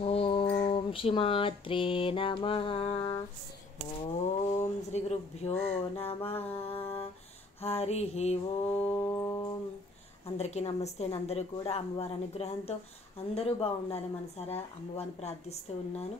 ఓం శ్రీమాత్రే నమః. ఓం శ్రీ గురుభ్యో నమః. హరి ఓం. అందరికీ నమస్తే. అందరూ కూడా అమ్మవారి అనుగ్రహంతో అందరూ బాగుండాలి మనసారా అమ్మవారిని ప్రార్థిస్తూ ఉన్నాను.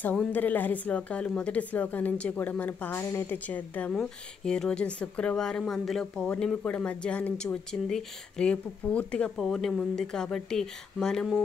సౌందర్యలహరి శ్లోకాలు మొదటి శ్లోకం నుంచి కూడా మనం పారాయణ అయితే చేద్దాము. ఈ రోజున శుక్రవారం, అందులో పౌర్ణమి కూడా మధ్యాహ్నం నుంచి వచ్చింది. రేపు పూర్తిగా పౌర్ణమి ఉంది కాబట్టి మనము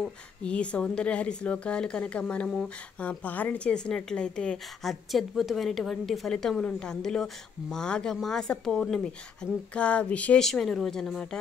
ఈ సౌందర్యలహరి శ్లోకాలు కనుక మనము పారాయణ చేసినట్లయితే అత్యద్భుతమైనటువంటి ఫలితములు ఉంటాయి. అందులో మాఘమాస పౌర్ణమి ఇంకా విశేషమైన రోజు అన్నమాట.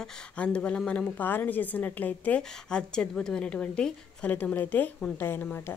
అందువల్ల మనము పారాయణ చేసినట్లయితే అత్యద్భుతమైనటువంటి ఫలితములు అయితే ఉంటాయన్నమాట.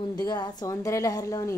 ముందుగా సౌందర్యలహరిలోని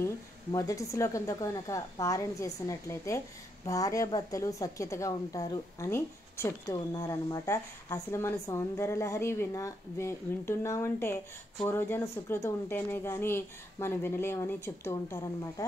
మొదటి శ్లోకంతో కనుక పారాయణ చేసినట్లయితే భార్యాభర్తలు సఖ్యతగా ఉంటారు అని చెప్తూ ఉన్నారనమాట. అసలు మన సౌందర్యలహరి వింటున్నామంటే పూర్వజన సుకృతం ఉంటేనే కానీ మనం వినలేమని చెప్తూ ఉంటారనమాట.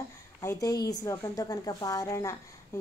అయితే ఈ శ్లోకంతో కనుక పారాయణ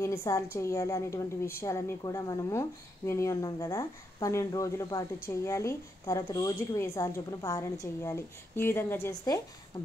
ఎన్నిసార్లు చేయాలి అనేటువంటి విషయాలన్నీ కూడా మనము విని ఉన్నాం కదా. 12 రోజుల పాటు చేయాలి. తర్వాత రోజుకి 1000 సార్లు చొప్పున పారాయణ చేయాలి. ఈ విధంగా చేస్తే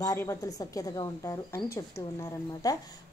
భార్యాభర్తలు సఖ్యతగా ఉంటారు అని చెప్తూ ఉన్నారనమాట.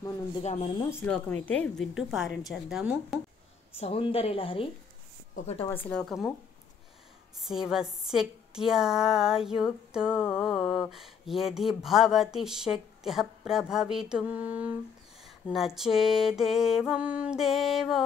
ముందుగా మనము శ్లోకం అయితే వింటూ పారాయణ చేద్దాము. సౌందర్యలహరి 1వ శ్లోకము. శివశక్త్యా యుక్తో యది భవతి శక్త్యః ప్రభవితుం నచేదేవం దేవో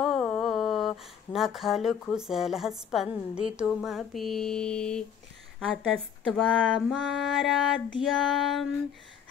న ఖలు కుశలః స్పందితుమపి అతస్త్వామారాధ్యాం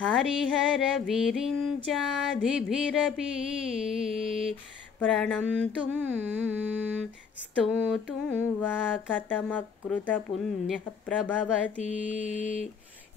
హరిహర విరించాధిభిరపి ప్రణంతుం స్తోతుం వా కథమకృత పుణ్యః ప్రభవతి.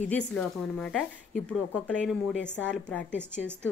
ఇది శ్లోకం అనమాట. ఇప్పుడు ఒక్కొక్క లైన్ 3 సార్లు ప్రాక్టీస్ చేస్తూ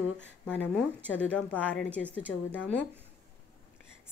మనము చదువుదాం, పారాయణ చేస్తూ చదువుదాము.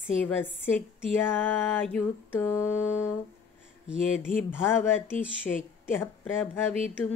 శివశక్త్యా యుక్తో యది భవతి శక్త్యః ప్రభవితుం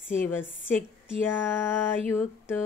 శివశక్త్యా యుక్తో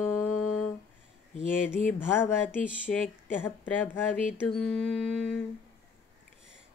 యది భవతి శక్త్యః ప్రభవితుం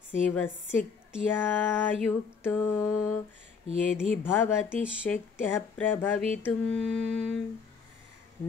శివశక్త్యా యుక్తో యది భవతి శక్త్యః ప్రభవితుం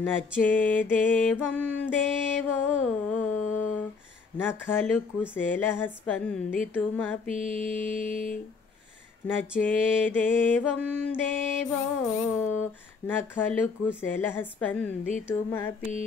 నచేదేవం దేవో న ఖలు కుశలః స్పందితుమపి నచేదేవం దేవో న ఖలు కుశలః స్పందితుమపి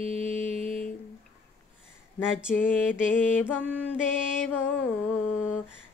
నచేదేవం దేవో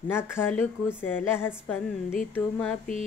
న ఖలు కుశలః స్పందితుమపి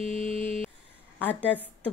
అతస్త్వామారాధ్యాం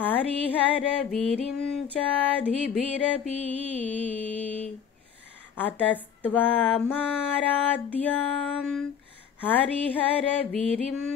హరిహర విరించాధిభిరపి అతస్త్వామారాధ్యాం హరిహర విరించాధిభిరపి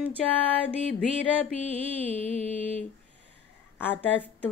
అతస్త్వామారాధ్యాం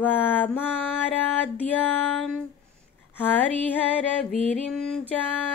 హరిహర విరించాధిభిరపి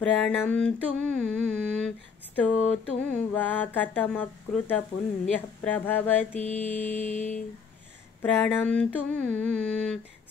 ప్రణంతుం స్తోతుం వా కథమకృత పుణ్యః ప్రభవతి ప్రణంతుం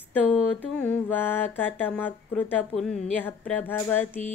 స్తోతుం వా కథమకృత పుణ్యః ప్రభవతి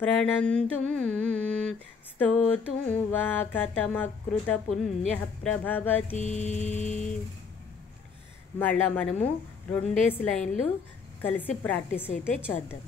ప్రణంతుం స్తోతుం వా కథమకృత పుణ్యః ప్రభవతి. మళ్ళా మనము 2 లైన్లు కలిసి ప్రాక్టీస్ అయితే చేద్దాం.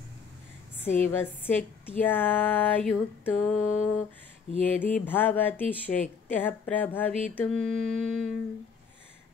శివశక్త్యా యుక్తో యది భవతి శక్త్యః ప్రభవితుం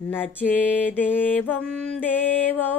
నచేదేవం దేవో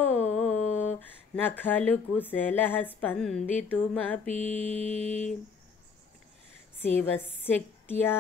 న ఖలు కుశలః స్పందితుమపి శివశక్త్యా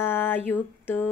యుక్తో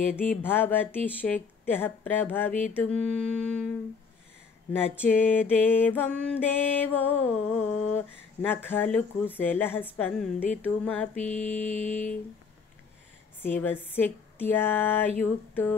యది భవతి శక్త్యః ప్రభవితుం నచేదేవం దేవో న ఖలు కుశలః స్పందితుమపి శివశక్త్యా యుక్తో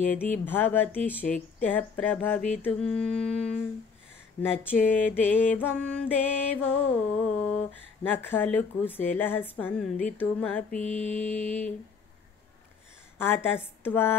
యది భవతి శక్త్యః ప్రభవితుం నచేదేవం దేవో న ఖలు కుశలః స్పందితుమపి అతస్త్వామారాధ్యాం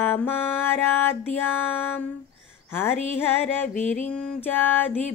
హరిహర విరించాధిభిరపి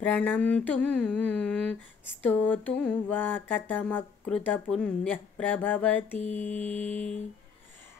प्रणन्तुं स्तोतुं वा कथमकृतपुण्यः प्रभवति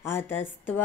अतस्त्वामाराध्यां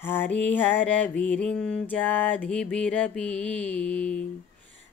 हरिहरविरिञ्जाधिभिरपि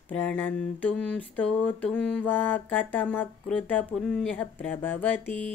प्रणन्तुं स्तोतुं वा कथमकृतपुण्यः ప్రభవతి.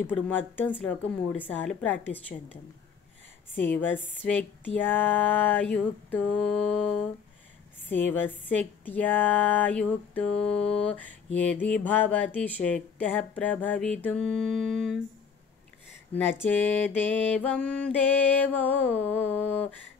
ఇప్పుడు మొత్తం శ్లోకం 3 సార్లు ప్రాక్టీస్ చేద్దాం. శివశక్త్యా యుక్తో యది భవతి శక్తః ప్రభవితుం న చేదేవం దేవో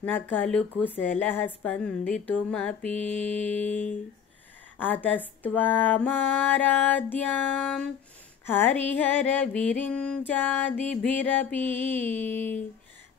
న ఖలు కుశలః స్పందితుమపి అతస్త్వామారాధ్యాం హరిహర విరించాదిభిరపి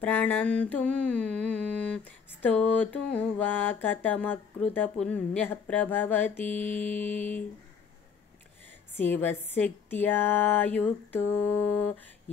ప్రణంతుం స్తోతుం వా కథమకృతపుణ్యః ప్రభవతి. శివశక్త్యా యుక్తో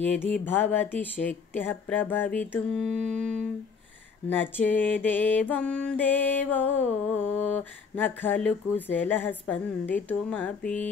యది భవతి శక్త్యః ప్రభవితుం న చేదేవం దేవో న ఖలు కుశలః స్పందితుమపి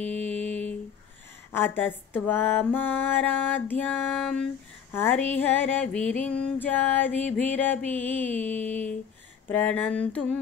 అతస్త్వామారాధ్యాం హరిహర విరించాదిభిరపి ప్రణంతుం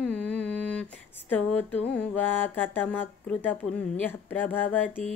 స్తోతుం వా కథమకృతపుణ్యః ప్రభవతి.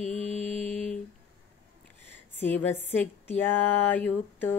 శివశక్త్యా యుక్తో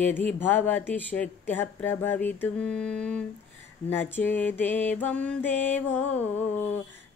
యది భవతి శక్త్యః ప్రభవితుం న చేదేవం దేవో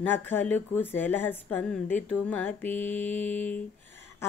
న ఖలు కుశలః స్పందితుమపి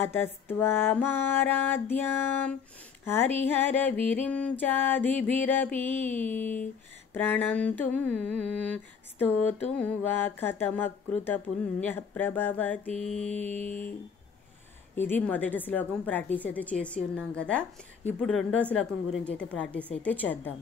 అతస్త్వామారాధ్యాం హరిహర విరించాదిభిరపి ప్రణంతుం స్తోతుం వా కథమకృతపుణ్యః ప్రభవతి. ఇది మొదటి శ్లోకం ప్రాక్టీస్ అయితే చేసి ఉన్నాం కదా. ఇప్పుడు రెండో శ్లోకం గురించి అయితే ప్రాక్టీస్ అయితే చేద్దాం.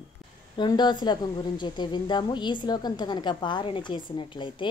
రెండో శ్లోకం గురించి అయితే విందాము. ఈ శ్లోకంతో కనుక పారణ చేసినట్లయితే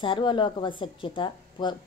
సర్వలోక వశక్యత,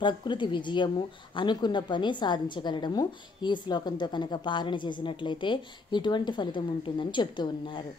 ప్రకృతి విజయము, అనుకున్న పని సాధించగలడము ఈ శ్లోకంతో కనుక పారణ చేసినట్లయితే ఇటువంటి ఫలితం ఉంటుందని చెప్తూ ఉన్నారు.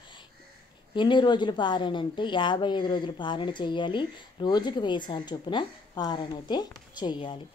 ఎన్ని రోజులు పారణ అంటే 55 రోజులు పారణ చేయాలి. రోజుకి 1000 సార్లు చొప్పున పారణ అయితే చెయ్యాలి.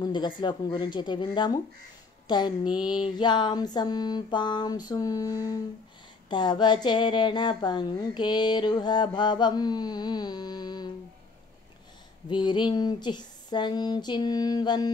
ముందుగా శ్లోకం గురించి అయితే విందాము. తన్నీయాం సంపాంసుం తవ చరణ పంకేరుహ భవం విరించి సంచిన్వన్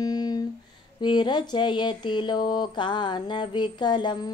విరచయతి లోకాన వికలం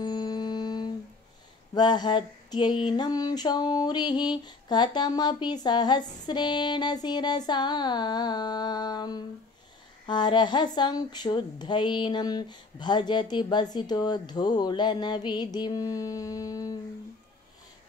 వహత్యైనం శౌరిః కథమపి సహస్రేణ శిరసాం అరహ సంక్షుద్ధైనం భజతి బసితో ధూళన విధిం.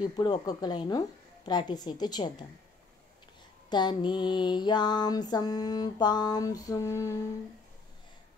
ఇప్పుడు ఒక్కొక్క లైను ప్రాక్టీస్ అయితే చేద్దాం. తనీయాం సంపాంసుం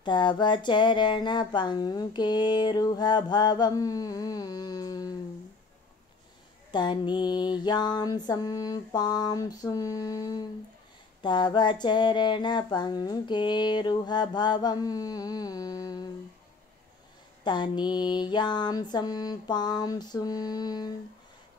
తవ చరణ పంకేరుహ భవం తనీయాం సంపాంసుం తవ చరణ పంకేరుహ భవం తనీయాం సంపాంసుం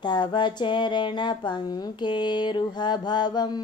తవ చరణ పంకేరుహ భవం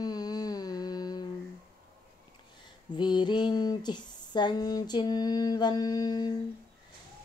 విరించి సంచిన్వన్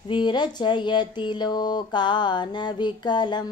విరచయతి లోకాన వికలం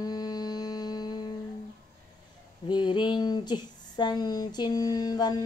విరించి సంచిన్వన్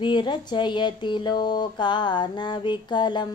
విరచయతి లోకాన వికలం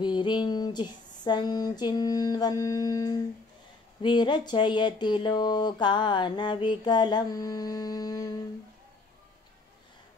విరించి సంచిన్వన్ విరచయతి లోకాన వికలం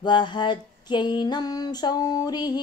వహత్యైనం శౌరిః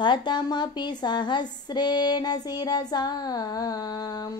కథమపి సహస్రేణ శిరసాం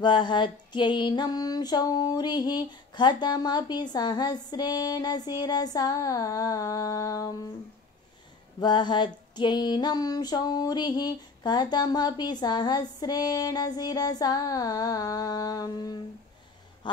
వహత్యైనం శౌరిః కథమపి సహస్రేణ శిరసాం వహత్యైనం శౌరిః కథమపి సహస్రేణ శిరసాం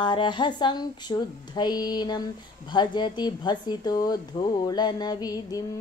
అరహ సంక్షుద్ధైనం భజతి భసితో ధూళన విధిం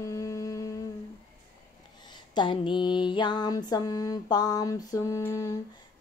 తనీయాం సంపాంసుం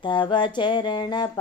तव चरणपङ्केरुहभवं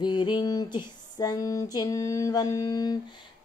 विरिञ्चिः सञ्चिन्वन्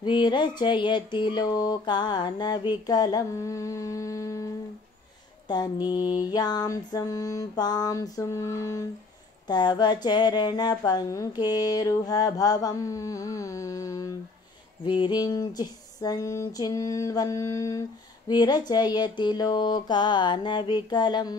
विरचयति लोकानविकलं तनीयांसं पांसुं तव चरणपङ्केरुहभवं विरिञ्चिः सञ्चिन्वन् विरचयति लोकानविकलं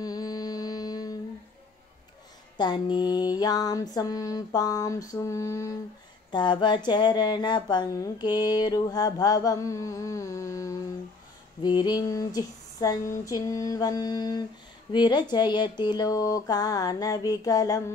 तनीयांसं पांसुं तव चरणपङ्केरुहभवं विरिञ्चिः सञ्चिन्वन् विरचयति लोकानविकलं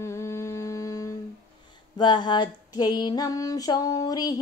वहत्यैनं शौरिः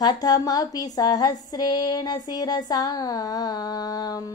कथमपि सहस्रेण शिरसाम्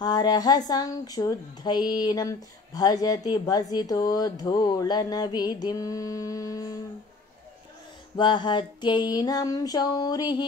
हरः संक्षुद्धैनं भजति भसितोद्धूलनविधिम् वहत्यैनं शौरिः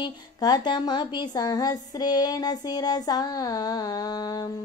कथमपि सहस्रेण शिरसाम्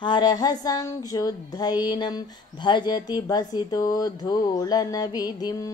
हरः संक्षुद्धैनं भजति भसितोद्धूलनविधिम्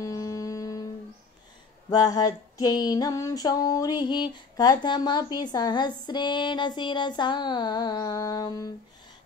वहत्यैनं शौरिः कथमपि सहस्रेण शिरसाम्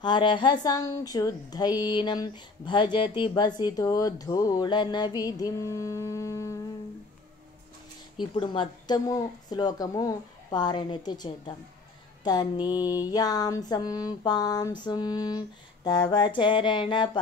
हरः संक्षुद्धैनं भजति भसितोद्धूलनविधिम्। ఇప్పుడు మొత్తము శ్లోకము పారాయణైతే చేద్దాం. తనీయాంసం పాంసుం తవ చరణపంకేరుహభవం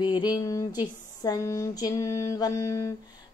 విరించిః సంచిన్వన్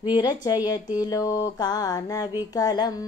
విరచయతి లోకానవికలం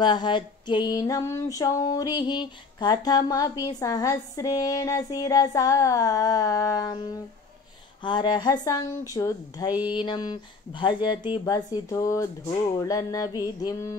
వహత్యైనం శౌరిః కథమపి సహస్రేణ శిరసా हरः संक्षुद्धैनं भजति भसितोद्धूलनविधिम्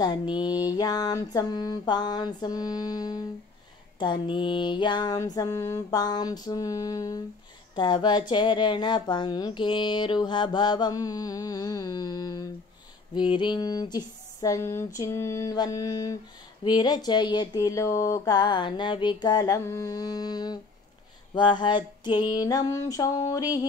तनीयांसं पांसुं तव चरणपङ्केरुहभवं विरिञ्चिः सञ्चिन्वन् विरचयति लोकानविकलम् वहत्यैनं शौरिः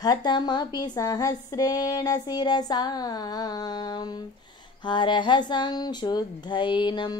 कथमपि सहस्रेण शिरसाम् हरः संक्षुद्धैनं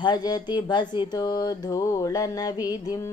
भजति भसितोद्धूलनविधिम्।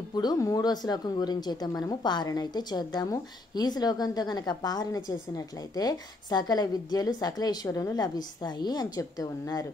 ఇప్పుడు మూడో శ్లోకం గురించి అయితే మనము పారణ అయితే చేద్దాము. ఈ శ్లోకంతో కనుక పారణ చేసినట్లయితే సకల విద్యలు సకలేశ్వరును లభిస్తాయి అని చెప్తూ ఉన్నారు.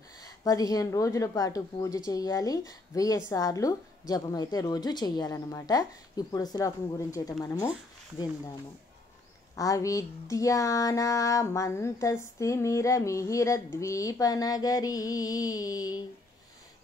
15 రోజుల పాటు పూజ చేయాలి, 1000 సార్లు జపం అయితే రోజు చేయాలన్నమాట. ఇప్పుడు శ్లోకం గురించి అయితే మనము విందాము. అవిద్యానామంతస్తిమిరమిహిరద్వీపనగరీ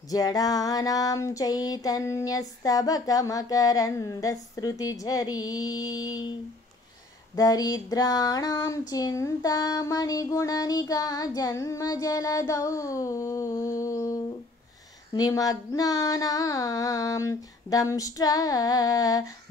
జడానాం చైతన్యస్తబకమకరందశ్రుతిఝరీ దరిద్రాణాం చింతామణిగుణనికా జన్మజలదౌ నిమగ్నానాం దంష్ట్ర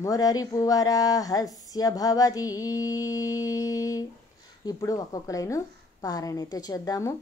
మురరిపువరాహస్య భవతి. ఇప్పుడు ఒక్కొక్క లైను పారాయణ అయితే చేద్దాము.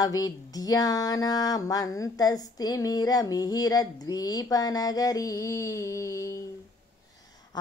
అవిద్యానామంతస్తిమిరమిహిరద్వీపనగరీ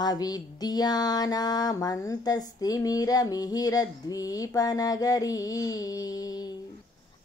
అవిద్యానామంతస్తిమిరమిహిరద్వీపనగరీ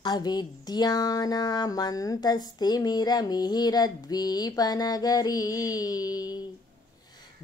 అవిద్యానామంతస్తిమిరమిహిరద్వీపనగరీ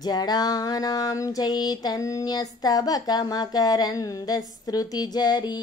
జడానాం చైతన్యస్తబకమకరందశ్రుతిఝరీ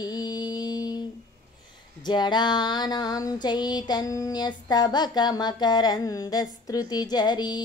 జడానాం చైతన్యస్తబకమకరందశ్రుతిఝరీ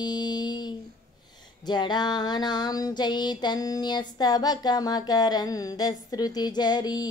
జడానాం చైతన్యస్తబకమకరందశ్రుతిఝరీ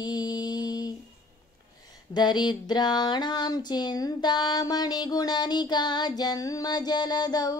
దరిద్రాణాం చింతామణిగుణనికా జన్మజలదౌ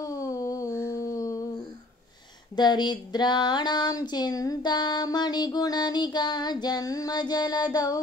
దరిద్రాణాం చింతామణిగుణనికా జన్మజలదౌ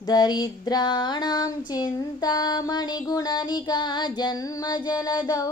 దరిద్రాణాం చింతామణిగుణనికా జన్మజలదౌ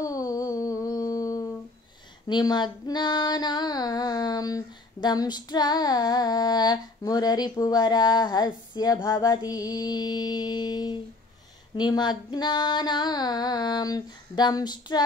నిమగ్నానాం दंष्ट्रा मुररिपुवराहस्य भवति निमग्नानां दंष्ट्रा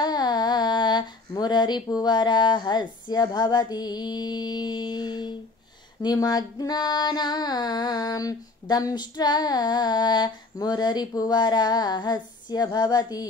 मुररिपुवराहस्य भवति निमग्नानां दंष्ट्रा मुररिपुवराहस्य भवति।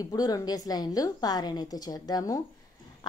ఇప్పుడు రెండేసి లైన్లు పారాయణైతే చేద్దాము.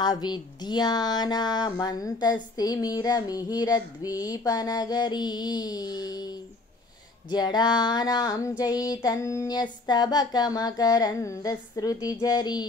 అవిద్యానామంతస్తిమిరమిహిరద్వీపనగరీ జడానాం చైతన్యస్తబకమకరందశ్రుతిజరీ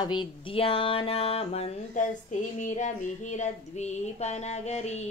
అవిద్యానామంతస్తిమిరమిహిరద్వీపనగరీ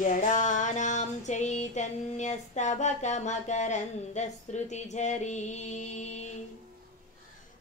జడానాం చైతన్యస్తబకమకరందశ్రుతిజరీ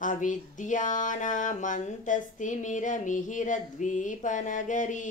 అవిద్యానామంతస్తిమిరమిహిరద్వీపనగరీ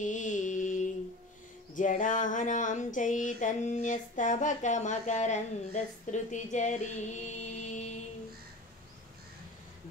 జడానాం చైతన్యస్తబకమకరందశ్రుతిజరీ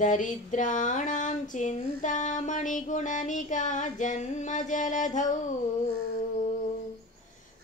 దరిద్రాణాం చింతామణిగుణనికా జన్మజలధౌ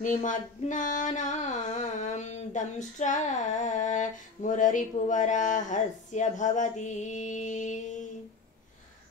నిమగ్నానాం దంష్ట్రా మురరిపువరాహస్య భవతి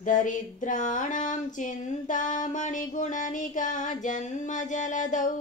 దరిద్రాణాం చింతామణిగుణనికా జన్మజలధౌ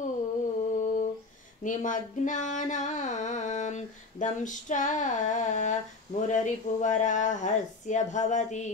నిమగ్నానాం దంష్ట్రా మురరిపువరాహస్య భవతి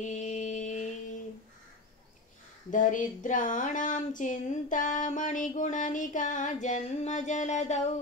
దరిద్రాణాం చింతామణిగుణనికా జన్మజలధౌ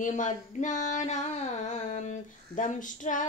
నిమగ్నానాం దంష్ట్రా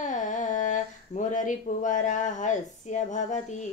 మురరిపువరాహస్య భవతి.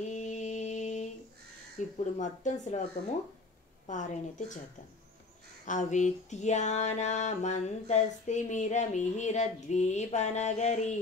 ఇప్పుడు మొత్తం శ్లోకము పారాయణైతే చేద్దాం. అవిద్యానామంతస్తిమిరమిహిరద్వీపనగరీ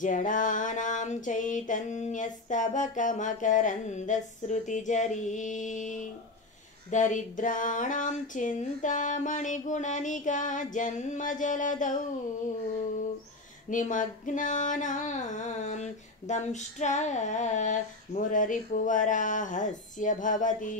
జడానాం చైతన్యస్తబకమకరందశ్రుతిజరీ దరిద్రాణాం చింతామణిగుణనికా జన్మజలధౌ నిమగ్నానాం దంష్ట్రా మురరిపువరాహస్య భవతి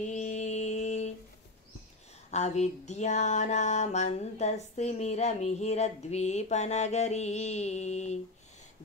అవిద్యానామంతస్తిమిరమిహిరద్వీపనగరీ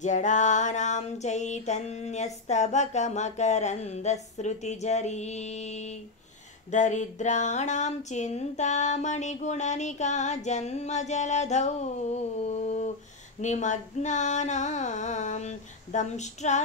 జడానాం చైతన్యస్తబకమకరందశ్రుతిజరీ దరిద్రాణాం చింతామణిగుణనికా జన్మజలధౌ నిమగ్నానాం దంష్ట్రా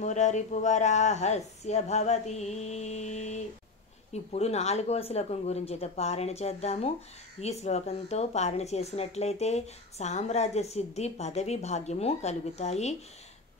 మురరిపువరాహస్య భవతి. ఇప్పుడు 4వ శ్లోకం గురించి అయితే పారాయణ చేద్దాము. ఈ శ్లోకంతో పారాయణ చేసినట్లయితే సామ్రాజ్య సిద్ధి పదవి భాగ్యము కలుగుతాయి.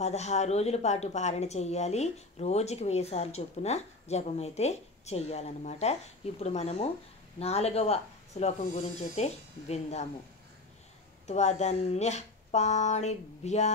16 రోజుల పాటు పారాయణ చేయాలి. రోజుకి 1000 సార్లు చొప్పున జపం అయితే చెయ్యాలన్నమాట. ఇప్పుడు మనము 4వ శ్లోకం గురించి అయితే విందాము. త్వదన్యః పాణిభ్యా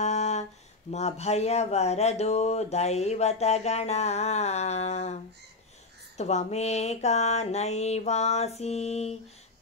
మభయవరదో దైవతగణా త్వమేకా నైవాసి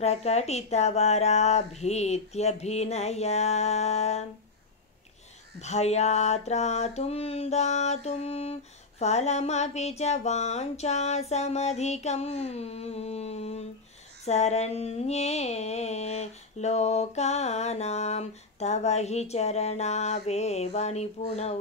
ప్రకటితవరాభీత్యభినయ భయాత్రాతుం దాతుం ఫలమపి చ వాంఛాసమధికం శరణ్యే లోకానాం తవ హి చరణావేవ నిపుణౌ.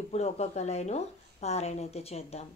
ఇప్పుడు ఒక్కొక్క లైను పారాయణ అయితే చేద్దాం.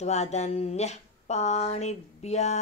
త్వదన్యః పాణిభ్యా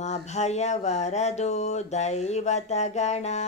మభయవరదో దైవతగణా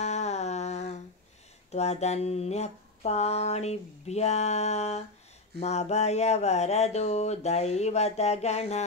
త్వదన్యః పాణిభ్యా మభయవరదో దైవతగణా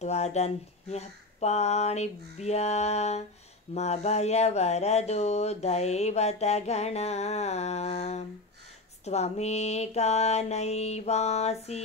త్వదన్యః పాణిభ్యా మభయవరదో దైవతగణా త్వమేకా నైవాసి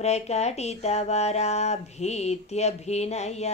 ప్రకటితవరాభీత్యభినయ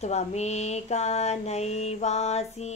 త్వమేకా నైవాసి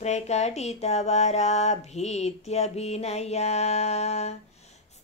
ప్రకటితవరాభీత్యభినయ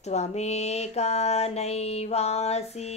త్వమేకా నైవాసి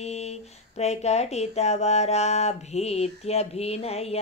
ప్రకటితవరాభీత్యభినయ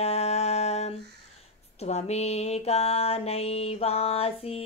त्वमेका नैवासि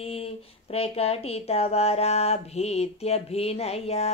प्रकटितवराभीत्यभिनया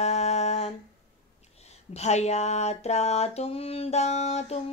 भयात्रातुं दातुं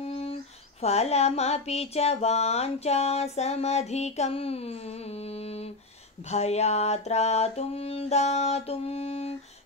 फलमपि च वाञ्छासमधिकम् भयात्रातुं दातुं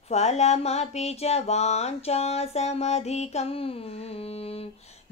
फलमपि च वाञ्छासमधिकम्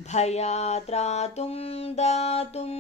भयात्रातुं दातुं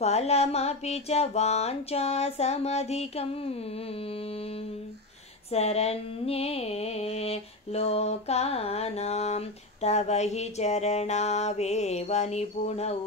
फलमपि च वाञ्छासमधिकम् शरण्ये लोकानां तव हि चरणावेव निपुणौ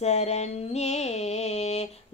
शरण्ये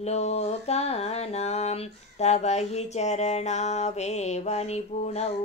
लोकानां तव हि चरणावेव निपुणौ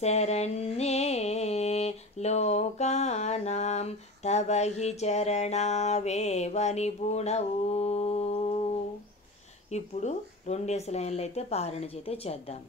शरण्ये लोकानां तव हि चरणावेव निपुणौ ఇప్పుడు రెండేసి లైన్లు అయితే పారణ చేతే చేద్దాం.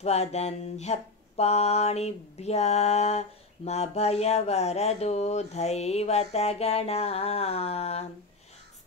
త్వదన్యః పాణిభ్యామభయవరదో దైవతగణా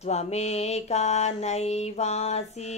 త్వమేకా నైవాసి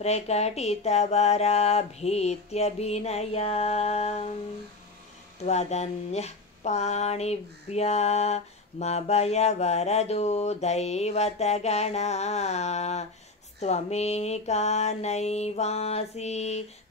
ప్రకటితవరాభీత్యభినయా త్వదన్యః పాణిభ్యామభయవరదో దైవతగణా त्वमेका नैवासि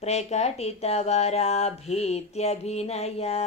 प्रकटितवराभीत्यभिनया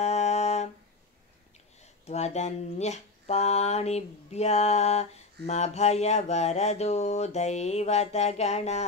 त्वदन्यः पाणिभ्यामभयवरदो दैवतगणा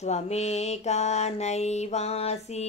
त्वमेका नैवासि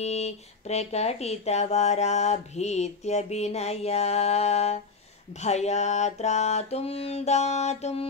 प्रकटितवराभीत्यभिनया भयात्रातुं दातुं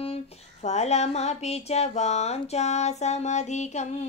फलमपि च वाञ्छासमधिकम्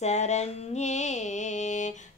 शरण्ये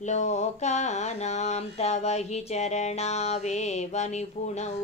लोकानां तव हि चरणावेव निपुणौ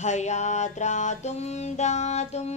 भयात्रातुं दातुं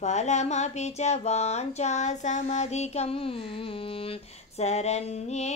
फलमपि च वाञ्छासमधिकम् शरण्ये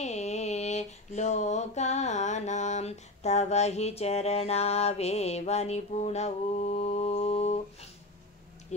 लोकानां तव हि चरणावेव निपुणौ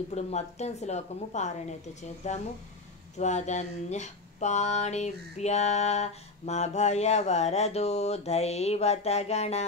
ఇప్పుడు మొత్తం శ్లోకము పారాయణ చేద్దాము. త్వదన్యః పాణిభ్యామభయవరదో దైవతగణా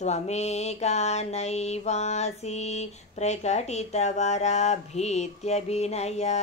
त्वमेका नैवासि प्रकटितवराभीत्यभिनया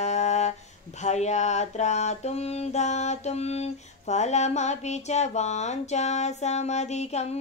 भयात्रातुं दातुं फलमपि च वाञ्छासमधिकम्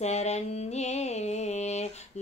शरण्ये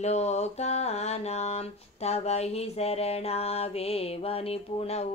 लोकानां तव हि शरणावेव निपुणौ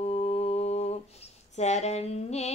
शरण्ये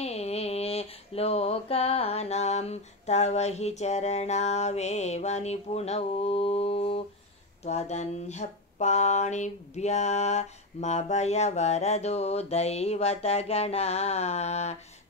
लोकानां तव हि चरणावेव निपुणौ त्वदन्यः पाणिभ्यामभयवरदो दैवतगणा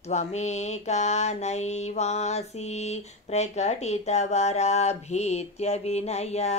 त्वमेका नैवासि प्रकटितवराभीत्यभिनया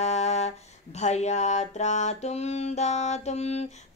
भयात्रातुं दातुं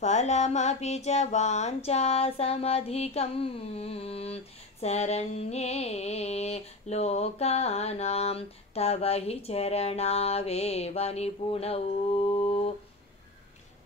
फलमपि च वाञ्छासमधिकम् शरण्ये लोकानां तव हि चरणावेव निपुणौ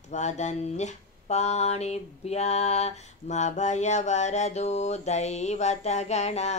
त्वदन्यः पाणिभ्यामभयवरदो दैवतगणा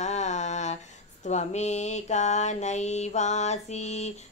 त्वमेका नैवासि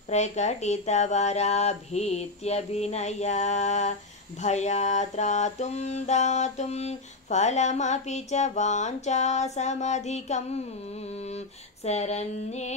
प्रकटितवराभीत्यभिनया भयात्रातुं दातुं फलमपि च वाञ्छासमधिकम् शरण्ये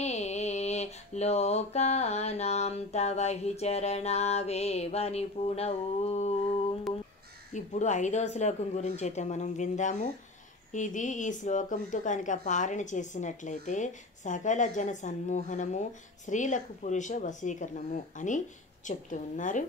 लोकानां तव हि चरणावेव निपुणौ ఇప్పుడు 5వ శ్లోకం గురించి అయితే మనం విందాము. ఇది ఈ శ్లోకంతో కనుక పారణ చేసినట్లయితే సకల జన సన్మోహనము, స్త్రీలకు పురుష వశీకరణము అని చెప్తూ ఉన్నారు.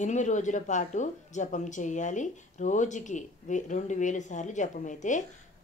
8 రోజుల పాటు జపం చేయాలి. రోజుకి 2000 సార్లు జపం అయితే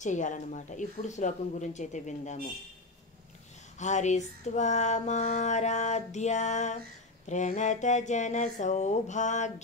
చేయాలన్నమాట. ఇప్పుడు శ్లోకం గురించి అయితే విందాము. హరిస్త్వామారాధ్య ప్రణతజన సౌభాగ్యజననీం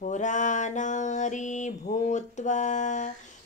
పురాణారీ భూత్వా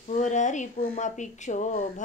पुररिपुमपि क्षोभमनयत्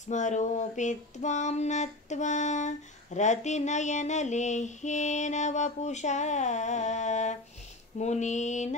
स्मरोऽपि त्वां नत्वा रतिनयनलेह्येन वपुषा मुनीनामप्यन्तः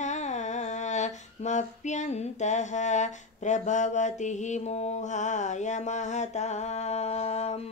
प्रभवति मोहाय महताम्.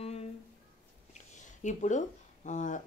ఇప్పుడు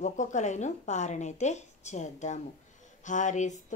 ఒక్కొక్క లైను పారణైతే చేద్దాము. హరిస్త్వామారాధ్య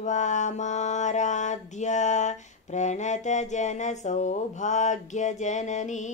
ప్రణత జన సౌభాగ్య జననీ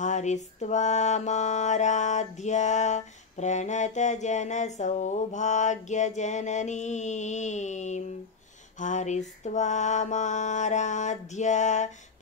హరిస్త్వామారాధ్య ప్రణత జన సౌభాగ్య జననీ హరిస్త్వామారాధ్య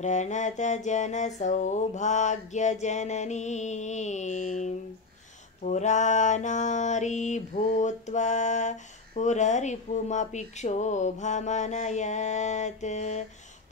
ప్రణత జన సౌభాగ్య జననీ పురానారీ భూత్వా పురరిపుమపి క్షోభమనయత్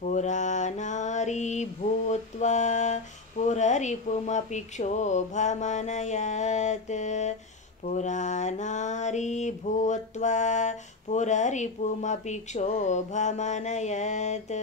పురానారీ భూత్వా పురరిపుమపి క్షోభమనయత్ పురానారీ భూత్వా పురరిపుమపి క్షోభమనయత్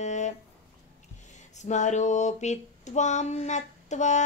స్మరోऽపి త్వాం నత్వా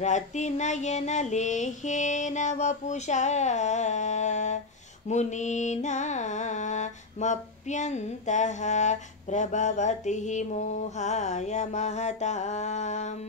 రతినయనలేహేన వపుషా మునీనామప్యంతః ప్రభవతి మోహాయ మహతాम्.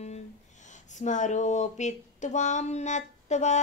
స్మరోऽపి త్వాం నత్వా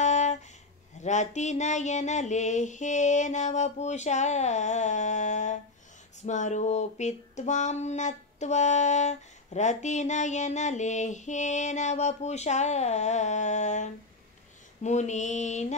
రతినయనలేహేన వపుషా స్మరోऽపి త్వాం నత్వా రతినయనలేహేన వపుషా మునీనామప్యంతః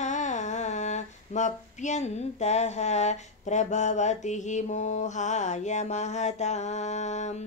ప్రభవతి మోహాయ మహతాम्.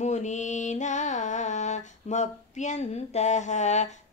మునీనామప్యంతః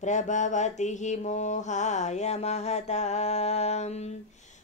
ప్రభవతి మోహాయ మహతాम्.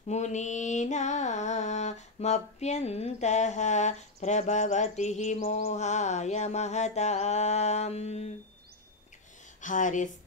మునీనామప్యంతః ప్రభవతి మోహాయ మహతాम्. హరిస్త్వామారాధ్య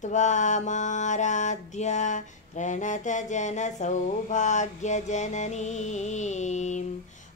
ప్రణత జన సౌభాగ్య జననీ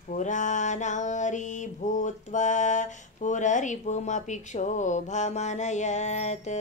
పురానారీ భూత్వా పురరిపుమపి క్షోభమనయత్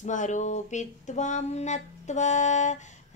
స్మరోऽపి త్వాం నత్వా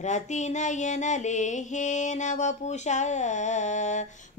రతినయనలేహేన వపుషా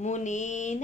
మునీనామప్యంతః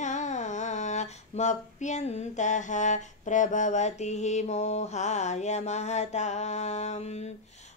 ప్రభవతి మోహాయ మహతాम्.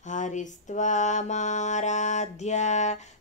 హరిస్త్వామారాధ్య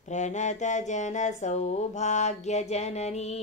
ప్రణత జన సౌభాగ్య జననీ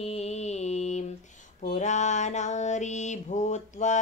పురానారీ భూత్వా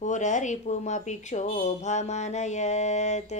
పురరిపుమపి క్షోభమనయత్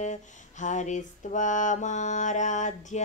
హరిస్త్వామారాధ్య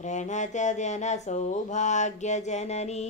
ప్రణత జన సౌభాగ్య జననీ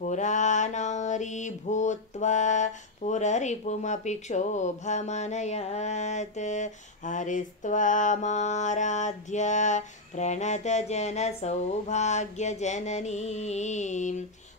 పురానారీ భూత్వా పురరిపుమపి క్షోభమనయత్ హరిస్త్వామారాధ్య ప్రణత జన సౌభాగ్య జననీ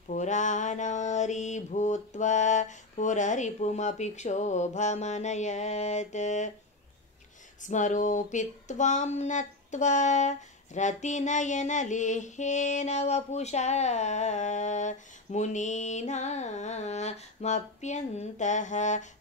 పురానారీ భూత్వా పురరిపుమపి క్షోభమనయత్ స్మరోऽపి త్వాం నత్వా రతినయనలేహేన వపుషా మునీనామప్యంతః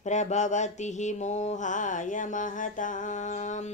ప్రభవతి మోహాయ మహతాम्.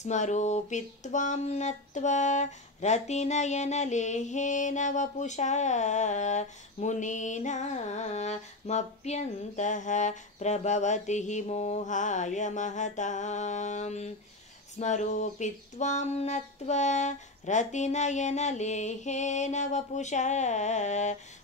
స్మరోऽపి త్వాం నత్వా రతినయనలేహేన వపుషా మునీనామప్యంతః ప్రభవతి మోహాయ మహతాम्. స్మరోऽపి త్వాం నత్వా రతినయనలేహేన వపుషా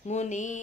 మునీనామప్యంతః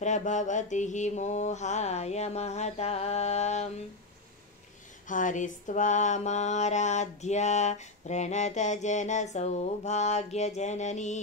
ప్రభవతి మోహాయ మహతాम्. హరిస్త్వామారాధ్య ప్రణత జన సౌభాగ్య జననీ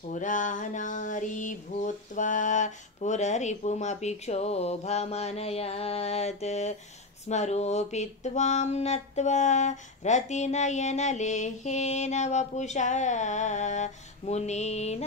పురానారీ భూత్వా పురరిపుమపి క్షోభమనయత్ స్మరోऽపి త్వాం నత్వా రతినయనలేహేన వపుషా మునీనామప్యంతః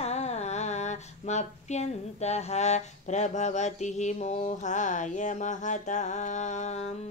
ప్రభవతి మోహాయ మహతాम्.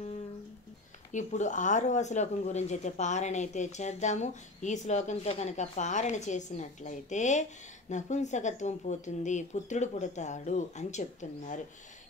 ఇప్పుడు 6వ శ్లోకం గురించి అయితే పారణ అయితే చేద్దాము. ఈ శ్లోకంతో కనుక పారణ చేసినట్లయితే నపుంసకత్వం పోతుంది, పుత్రుడు పుడతాడు అని చెప్తున్నారు.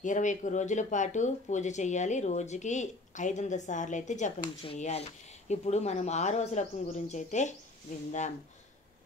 21 రోజుల పాటు పూజ చేయాలి, రోజుకి 500 సార్లు అయితే జపం చేయాలి. ఇప్పుడు మనం 6వ శ్లోకం గురించి అయితే విందాం.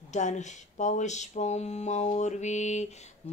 ధనుష్పౌష్పం మౌర్వి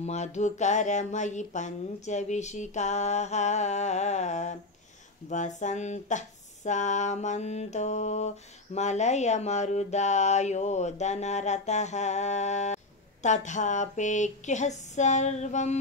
మధుకరమయి పంచవిశికాః వసంతః సామంతో మలయమరుదాయోధనరతః తథాపేక్ష్యః సర్వం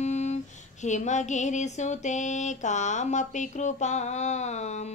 హిమగిరిసుతే కామపి కృపాం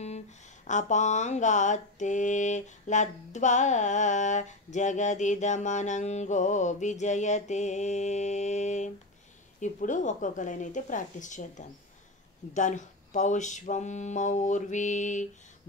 అపాంగాత్తే లద్వా జగదిదమనంగో విజయతే. ఇప్పుడు ఒక్కొక్క లైన్ అయితే ప్రాక్టీస్ చేద్దాం. ధను పౌష్పం మౌర్వి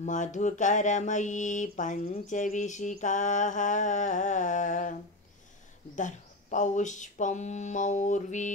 మధుకరమయీ పంచవిశికాః ధను పౌష్పం మౌర్వి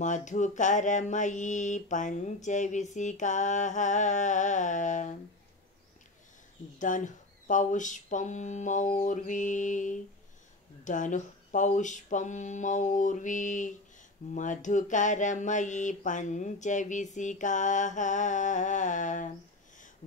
మధుకరమయీ పంచవిశికాః ధను పౌష్పం మౌర్వి ధను పౌష్పం మౌర్వి మధుకరమయీ పంచవిశికాః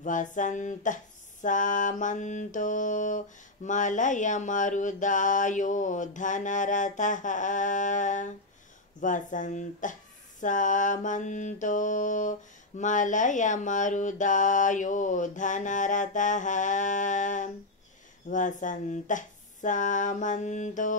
వసంతః సామంతో మలయమరుదాయోధనరతః వసంతః సామంతో మలయమరుదాయోధనరతః వసంతః సామంతో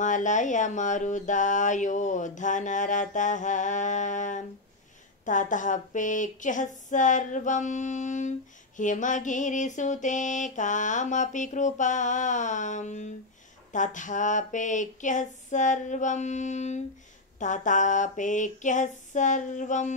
మలయమరుదాయోధనరతః తతఃపేక్ష్యః సర్వం హిమగిరిసుతే కామపి కృపాం తథాపేక్ష్యః సర్వం తథాపేక్ష్యః సర్వం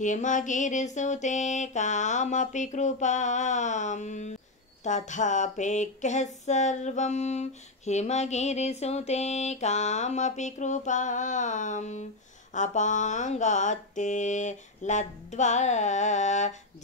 హిమగిరిసుతే కామపి కృపాం తథాపేక్ష్యః సర్వం హిమగిరిసుతే కామపి కృపాం అపాంగాత్తే లద్వా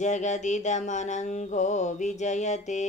జగదిదమనంగో విజయతే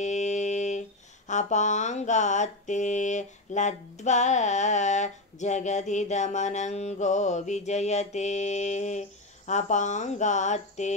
అపాంగాత్తే లద్వా జగదిదమనంగో విజయతే అపాంగాత్తే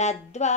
లద్వా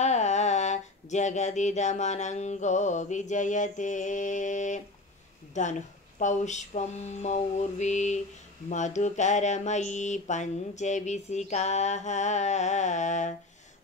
జగదిదమనంగో విజయతే. ధను పౌష్పం మౌర్వి మధుకరమయీ పంచవిశికాః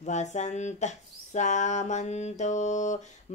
వసంతః సామంతో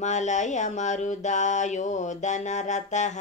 మలయమరుదాయోధనరతః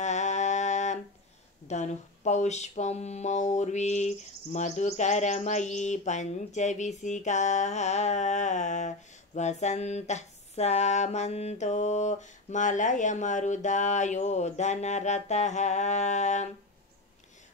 ధను పౌష్పం మౌర్వి మధుకరమయీ పంచవిశికాః వసంతః సామంతో మలయమరుదాయోధనరతః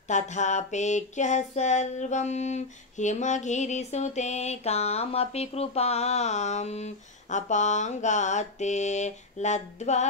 తథాపేక్ష్యః సర్వం హిమగిరిసుతే కామపి కృపాం అపాంగాత్తే లద్వా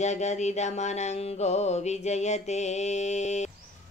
జగదిదమనంగో విజయతే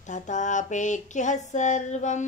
తథాపేక్ష్యః సర్వం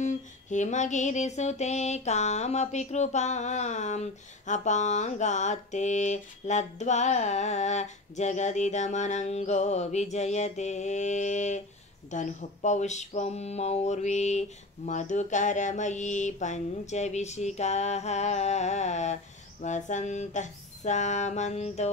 హిమగిరిసుతే కామపి కృపాం అపాంగాత్తే లద్వా జగదిదమనంగో విజయతే. ధను పౌష్పం మౌర్వి మధుకరమయీ పంచవిశికాః వసంతః సామంతో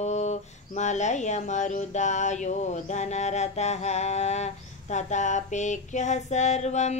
మలయమరుదాయోధనరతః తథాపేక్ష్యః సర్వం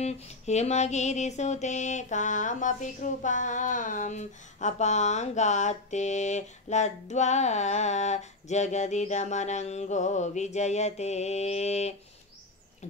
హిమగిరిసుతే కామపి కృపాం అపాంగాత్తే లద్వా జగదిదమనంగో విజయతే.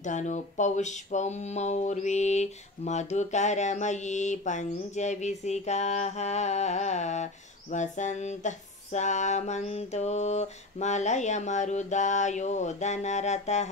ధను పౌష్పం మౌర్వి మధుకరమయీ పంచవిశికాః వసంతః సామంతో మలయమరుదాయోధనరతః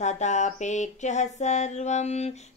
తథాపేక్ష్యః సర్వం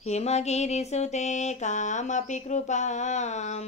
హిమగిరిసుతే కామపి కృపాం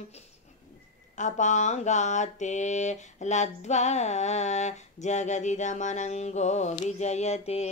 అపాంగాత్తే లద్వా జగదిదమనంగో విజయతే.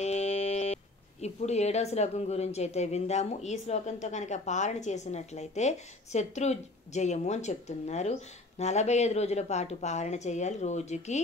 ఇప్పుడు 7వ శ్లోకం గురించి అయితే విందాము. ఈ శ్లోకంతో కనుక పారణ చేసినట్లయితే శత్రు జయము అని చెప్తున్నారు. 45 రోజుల పాటు పారణ చేయాలి. రోజుకి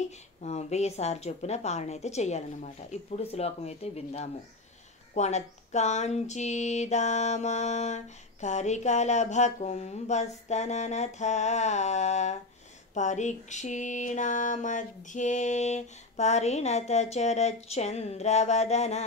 1000 సార్లు చొప్పున పారణ అయితే చేయాలన్నమాట. ఇప్పుడు శ్లోకం అయితే విందాము. క్వణత్కాంచీదామ కరికలభకుంభస్తననథ పరీక్షీణా మధ్యే పరిణతచరచంద్రవదనా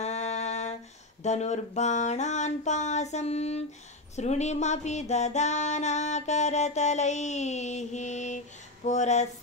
ధనుర్బాణాన్ పాసం శృణిమపి దదానా కరతలైః పురస్తాదాస్తాం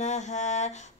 నః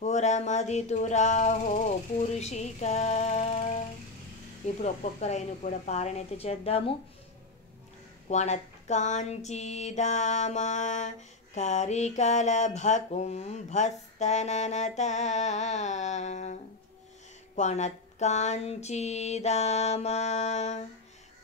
పురమదితురాహో పురుషిక. ఇప్పుడు ఒక్కొక్కరైనా కూడా పారణ అయితే చేద్దాము. క్వణత్కాంచీదామ కరికలభకుంభస్తననత క్వణత్కాంచీదామ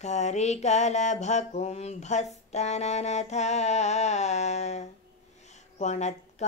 కరికలభకుంభస్తననత క్వణత్కాంచీదామ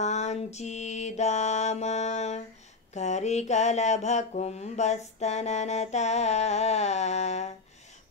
కరికలభకుంభస్తననత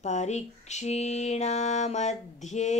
పరీక్షీణా మధ్యే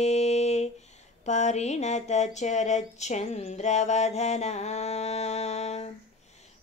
పరిణతచరచంద్రవదనా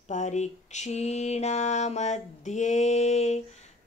పరీక్షీణా మధ్యే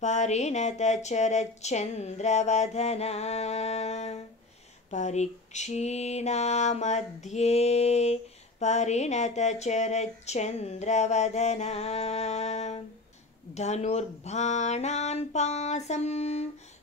పరిణతచరచంద్రవదనా పరీక్షీణా మధ్యే పరిణతచరచంద్రవదనా ధనుర్బాణాన్ పాసం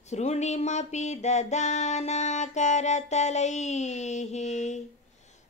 శృణిమపి దదానా కరతలైః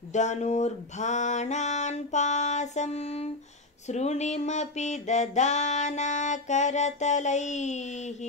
ధనుర్బాణాన్ పాసం శృణిమపి దదానా కరతలైః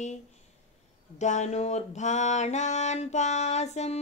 ధనుర్బాణాన్ పాసం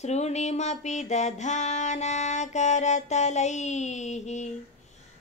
శృణిమపి దదానా కరతలైః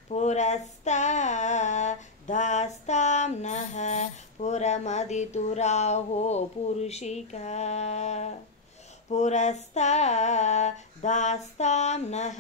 పురస్తాదాస్తాం నః పురమదితురాహో పురుషిక పురస్తాదాస్తాం నః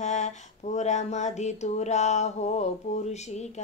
పురమదితురాహో పురుషిక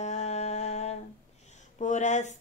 పురస్తాదాస్తాం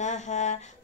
నః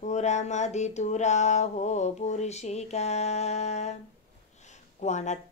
పురమదితురాహో పురుషిక క్వణత్కాంచీదామ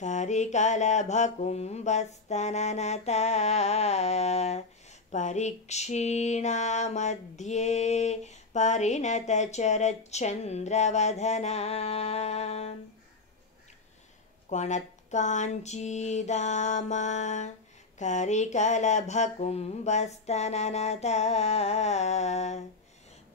కరికలభకుంభస్తననత పరీక్షీణా మధ్యే పరిణతచరచంద్రవదనా క్వణత్కాంచీదామ కరికలభకుంభస్తననత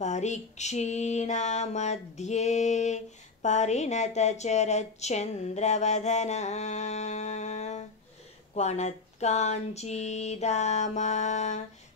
పరీక్షీణా మధ్యే పరిణతచరచంద్రవదనా క్వణత్కాంచీదామ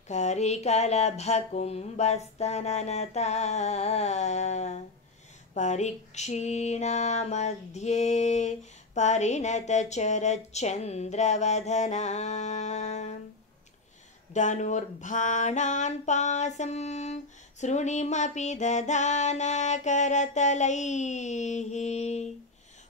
కరికలభకుంభస్తననత పరీక్షీణా మధ్యే పరిణతచరచంద్రవదనా ధనుర్బాణాన్ పాసం శృణిమపి దదానా కరతలైః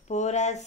పురస్తాదాస్తాం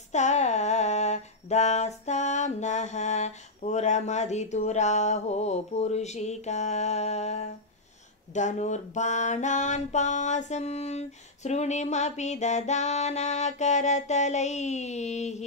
నః పురమదితురాహో పురుషిక ధనుర్బాణాన్ పాసం శృణిమపి దదానా కరతలైః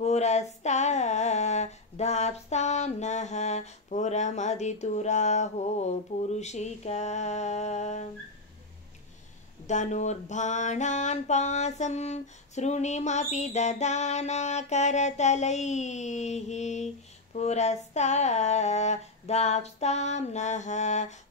పురస్తాదాస్తాం నః పురమదితురాహో పురుషిక ధనుర్బాణాన్ పాసం శృణిమపి దదానా కరతలైః పురస్తాదాస్తాం నః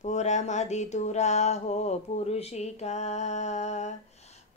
పురమదితురాహో పురుషిక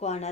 క్వణత్కాంచీదామ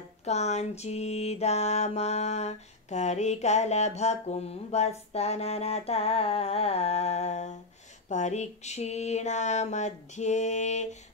కరికలభకుంభస్తననత పరీక్షీణా మధ్యే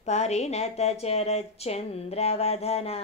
పరిణతచరచంద్రవదనా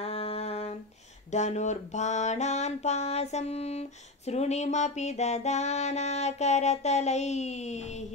ధనుర్బాణాన్ పాసం శృణిమపి దదానా కరతలైః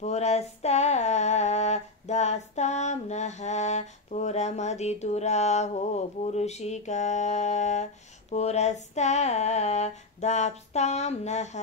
పురస్తాదాస్తాం నః పురమదితురాహో పురుషిక పురస్తాదాస్తాం నః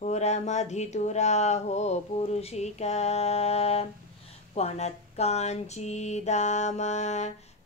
పురమదితురాహో పురుషిక క్వణత్కాంచీదామ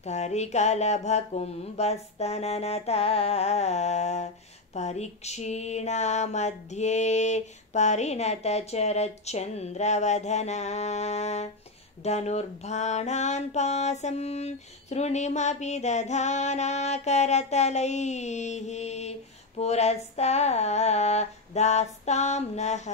करिकलभकुम्भस्तननता परीक्षीणा मध्ये परिणतचरच्चन्द्रवदना धनुर्बाणान् पाशं सृणिमपि दधाना करतलैः पुरस्तादास्तां नः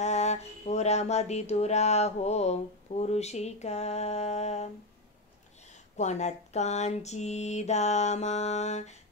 पुरमदितुराहो पुरुषिका क्वनत्काञ्चीदामा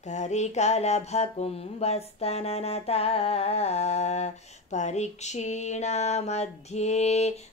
करिकलभकुम्भस्तननता परीक्षीणा मध्ये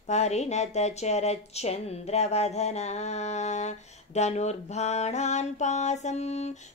परिणतचरच्चन्द्रवदना धनुर्बाणान् पाशं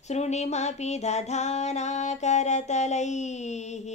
सृणिमपि दधाना करतलैः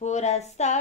पुरस्तादास्तां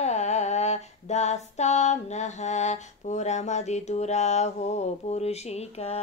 नः पुरमदितुराहो पुरुषिका.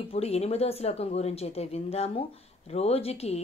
ఇప్పుడు 8వ శ్లోకం గురించి అయితే విందాము. రోజుకి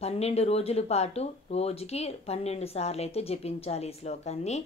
12 రోజుల పాటు రోజుకి 12 సార్లు అయితే జపించాలి ఈ శ్లోకాన్ని.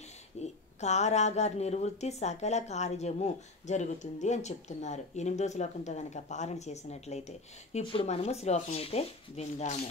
కారాగార నివృత్తి సకల కార్యము జరుగుతుంది అని చెప్తున్నారు 8వ శ్లోకంతో కనుక పారణ చేసినట్లయితే. ఇప్పుడు మనము శ్లోకం అయితే విందాము.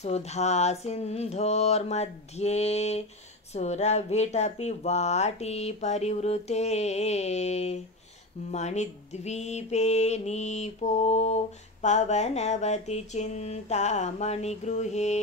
సుధా సింధోర్मध्ये సురవిటపి వాటి పరివృతే మణిద్వీపే నీపో పవనవతి చింతామణిగృహే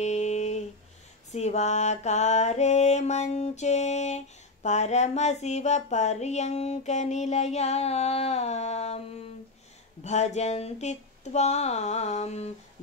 శివాకారే మంచే పరమశివ పర్యంక నిలయాం భజంతి త్వాం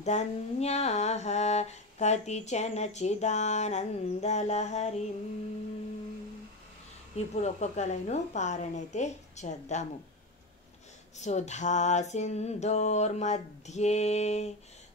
ధన్యాః కతిచన చిదానందలహరిం. ఇప్పుడు ఒక్కొక్క లైను పారాయణ అయితే చేద్దాము. సుధా సింధోర్मध्ये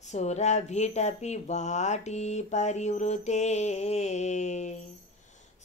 సురభిటపి వాటి పరివృతే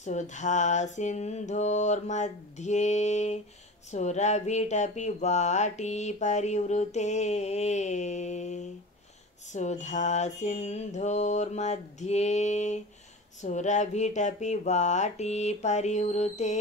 సుధా సింధోర్मध्ये సురభిటపి వాటి పరివృతే సుధా సింధోర్मध्ये సురభిటపి వాటి పరివృతే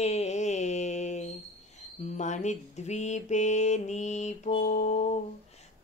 మణిద్వీపే నీపో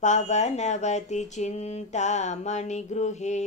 పవనవతి చింతామణిగృహే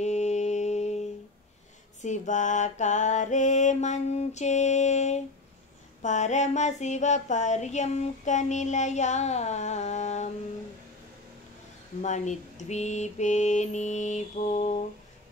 శివాకారే మంచే పరమశివ పర్యంక నిలయాం మణిద్వీపే నీపో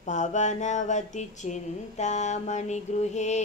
పవనవతి చింతామణిగృహే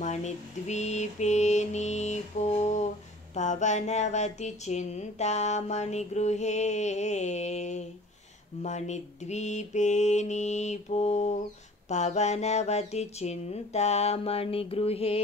మణిద్వీపే నీపో పవనవతి చింతామణిగృహే మణిద్వీపే నీపో పవనవతి చింతామణిగృహే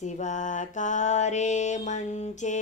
శివాకారే మంచే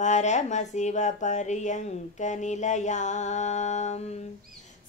పరమశివ పర్యంక నిలయాం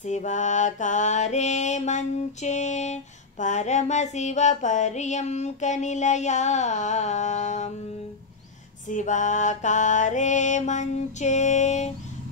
శివాకారే మంచే పరమశివ పర్యంక నిలయాం శివాకారే మంచే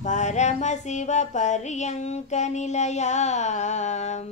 పరమశివ పర్యంక నిలయాం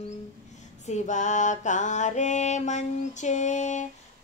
శివాకారే మంచే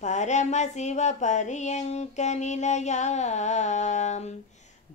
పరమశివ పర్యంక నిలయాం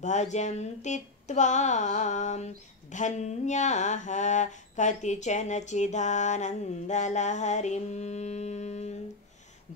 భజంతి త్వాం ధన్యాః కతిచన చిదానందలహరిం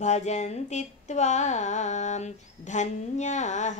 భజంతి త్వాం ధన్యాః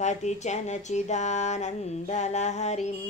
కతిచన చిదానందలహరిం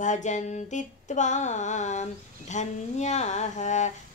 భజంతి త్వాం ధన్యాః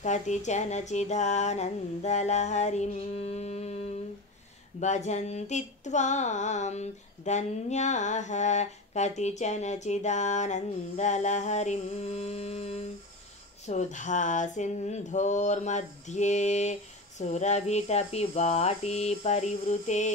కతిచన చిదానందలహరిం భజంతి త్వాం ధన్యాః కతిచన చిదానందలహరిం సుధా సింధోర్मध्ये సురభిటపి వాటి పరివృతే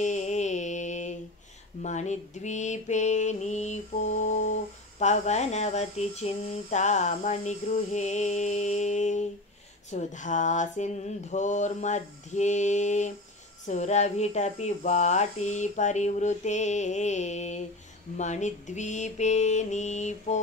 మణిద్వీపే నీపో పవనవతి చింతామణిగృహే సుధా సింధోర్मध्ये సురభిటపి వాటి పరివృతే మణిద్వీపే నీపో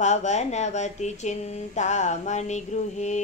పవనవతి చింతామణిగృహే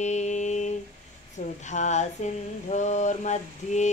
సుధా సింధోర్मध्ये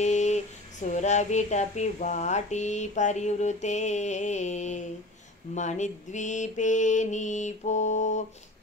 सुरविटपि वाटी परिवृते मणिद्वीपे नीपो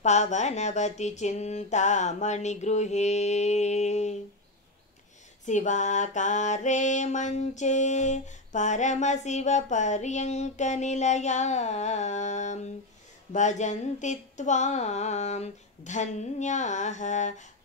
पवनवति चिन्तामणिगृहे शिवाकारे मञ्चे परमशिवपर्यङ्कनिलयां भजन्ति त्वां धन्याः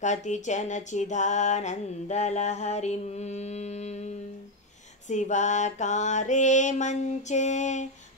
कतिचन चिदानन्दलहरीं शिवाकारे मञ्चे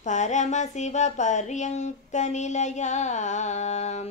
परमशिवपर्यङ्कनिलयां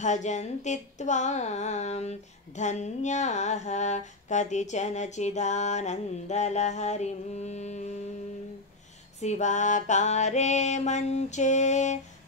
भजन्ति त्वां धन्याः कतिचन चिदानन्दलहरीं शिवाकारे मञ्चे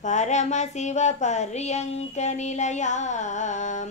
परमशिवपर्यङ्कनिलयां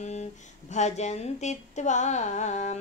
भजन्ति त्वां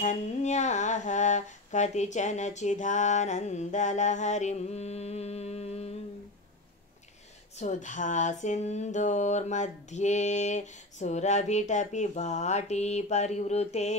धन्याः कतिचन चिदानन्दलहरीं सुधासिन्धोर्मध्ये सुरभिटपि वाटी परिवृते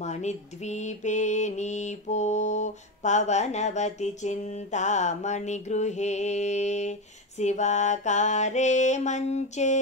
मणिद्वीपे नीपो पवनवति चिन्तामणिगृहे शिवाकारे मञ्चे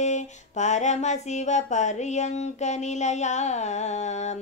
परमशिवपर्यङ्कनिलयां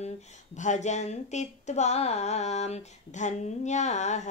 भजन्ति त्वां धन्याः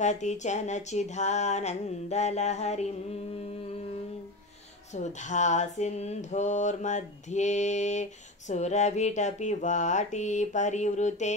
कतिचन चिदानन्दलहरीं सुधासिन्धोर्मध्ये सुरभिटपि वाटी परिवृते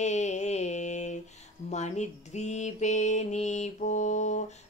मणिद्वीपे नीपो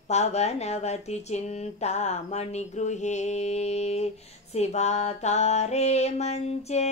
पवनवति चिन्तामणिगृहे शिवाकारे मञ्चे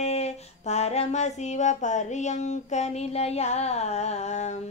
परमशिवपर्यङ्कनिलयां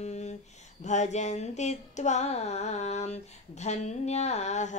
भजन्ति त्वां धन्याः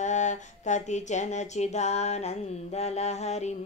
कतिचन चिदानन्दलहरीं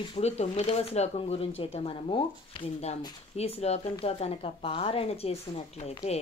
ఇప్పుడు 9వ శ్లోకం గురించి అయితే మనము విందాము. ఈ శ్లోకంతో కనుక పారాయణ చేసినట్లయితే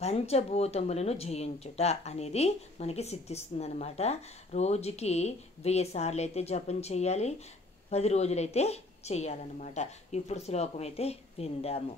పంచభూతములను జయించుట అనేది మనకి సిద్ధిస్తుందన్నమాట. రోజుకి 1000 సార్లు అయితే జపం చేయాలి, 10 రోజులైతే చేయాలన్నమాట. ఇప్పుడు శ్లోకం అయితే విందాము.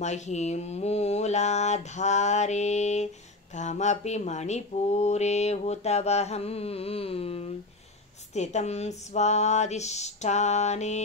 మహిం మూలాధారే కమపి మణిపూరే హుతవహం స్థితం స్వాదిష్టానే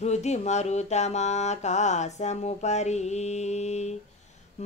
హృది మరుతమాకాశముపరి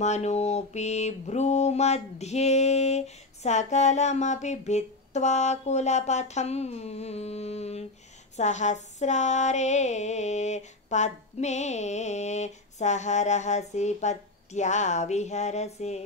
మనోపి భ్రూమధ్యే సకలమపి భిత్వా కులపథం సహస్రారే పద్మే సహరహసి పత్యా విహరసే.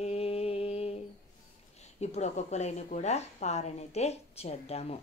ఇప్పుడు ఒక్కొక్క లైన్ కూడా పారాయణ అయితే చేద్దాము.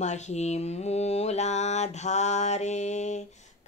మహిం మూలాధారే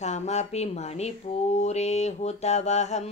కమపి మణిపూరే హుతవహం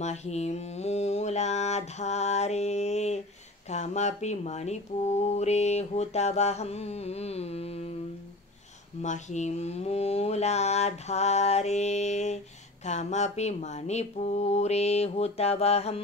మహిం మూలాధారే కమపి మణిపూరే హుతవహం మహిం మూలాధారే కమపి మణిపూరే హుతవహం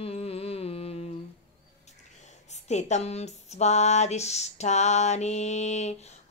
స్థితం స్వాదిష్టానే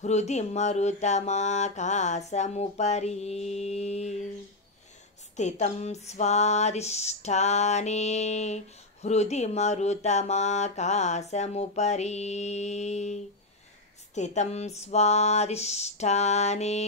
హృది మరుతమాకాశముపరి స్థితం స్వాదిష్టానే హృది మరుతమాకాశముపరి స్థితం స్వాదిష్టానే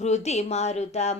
హృది మరుతమాకాశముపరి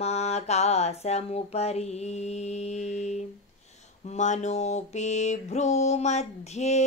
మనోపి భ్రూమధ్యే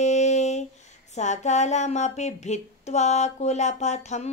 సకలమపి భిత్వా కులపథం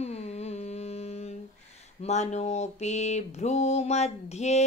మనోపి భ్రూమధ్యే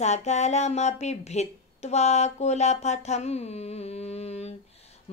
సకలమపి భిత్వా కులపథం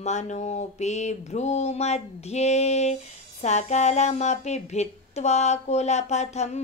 మనోపి భ్రూమధ్యే సకలమపి భిత్వా కులపథం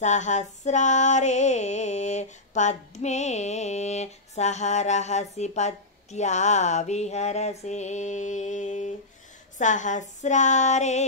సహస్రారే పద్మే సహరహసి పత్యా విహరసే సహస్రారే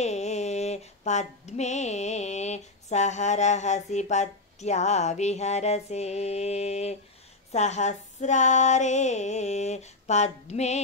పద్మే సహరహసి పత్యా విహరసే సహస్రారే పద్మే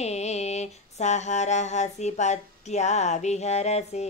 సహరహసి పత్యా విహరసే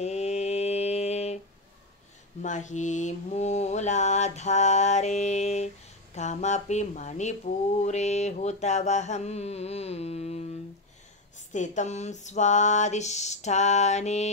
महीमूलाधारे कमपि मणिपूरे हुतवहं स्थितं स्वादिष्ठाने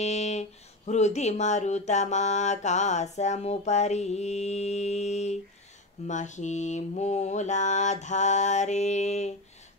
हृदि मरुतमाकाशमुपरि महीमूलाधारे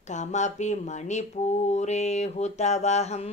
कमपि मणिपूरे हुतवहं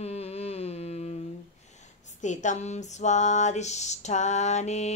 स्थितं स्वादिष्ठाने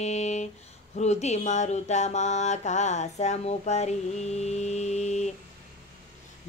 हृदि मरुतमाकाशमुपरि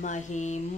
महीमूलाधारे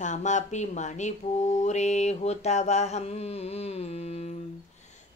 कमपि मणिपूरे हुतवहं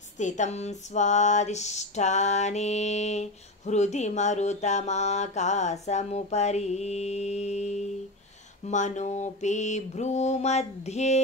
स्थितं स्वादिष्ठाने हृदि मरुतमाकाशमुपरि मनोऽपि भ्रूमध्ये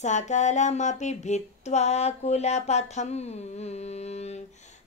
सकलमपि भित्त्वा कुलपथं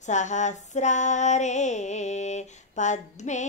सहस्रारे पद्मे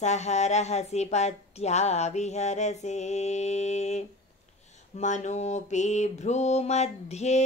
सहरहसि पत्या विहरसे मनोऽपि भ्रूमध्ये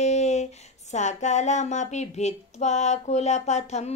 सकलमपि भित्त्वा कुलपथं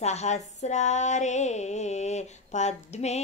सहस्रारे पद्मे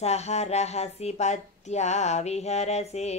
सहरहसि पत्या విహరసే.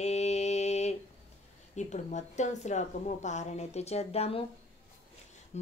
ఇప్పుడు మొత్తం శ్లోకము పారాయణైతే చేద్దాము.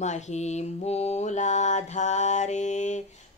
మహీమూలాధారే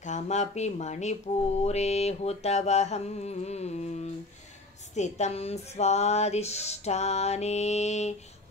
కమపి మణిపూరే హుతవహం స్థితం స్వాదిష్టానే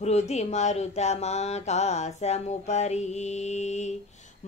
హృది మరుతమాకాశముపరి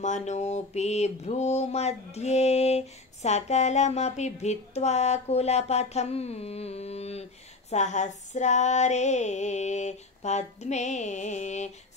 मनोऽपि भ्रूमध्ये सकलमपि भित्त्वा कुलपथं सहस्रारे पद्मे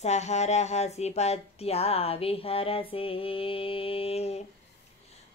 सहरहसि पत्या विहरसे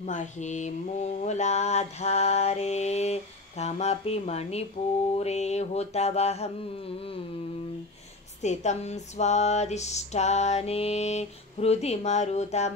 महीमूलाधारे कमपि मणिपूरे हुतवहं स्थितं स्वादिष्ठाने हृदि मरुतमाकाशमुपरि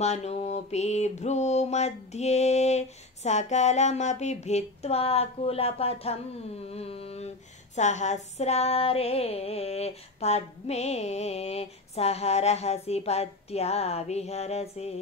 मनोऽपि भ्रूमध्ये सकलमपि भित्त्वा कुलपथं सहस्रारे पद्मे सहरहसि पत्या విహరసే.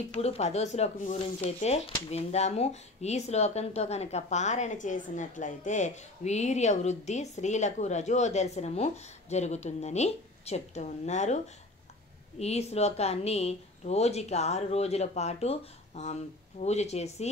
ఇప్పుడు 10వ శ్లోకం గురించి అయితే విందాము. ఈ శ్లోకంతో కనుక పారాయణ చేసినట్లయితే వీర్య వృద్ధి, స్త్రీలకు రజోదర్శనము జరుగుతుందని చెప్తూ ఉన్నారు. ఈ శ్లోకాన్ని రోజుకి 6 రోజుల పాటు పూజ చేసి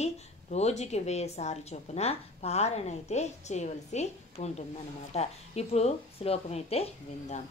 రోజుకి 1000 సార్లు చొప్పున పారాయణ అయితే చేయవలసి ఉంటుందన్నమాట. ఇప్పుడు శ్లోకం అయితే విందాం.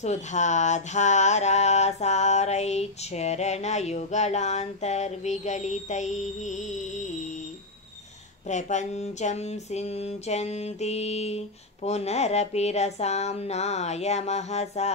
सुधाधारासारैश्चरणयुगलान्तर्विगलितैः प्रपञ्चं सिञ्चन्ति पुनरपि रसाम्नायमहसा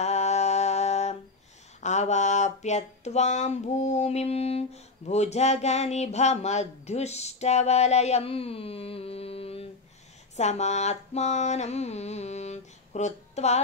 अवाप्य त्वां भूमिं भुजगनिभमध्युष्टवलयं समात्मानं कृत्वा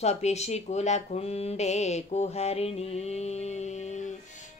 స్వపిషికులకుండే కుహరిణి.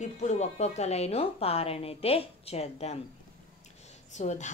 ఇప్పుడు ఒక్కొక్క లైను పారాయణ అయితే చేద్దాం. సుధాధారాసారై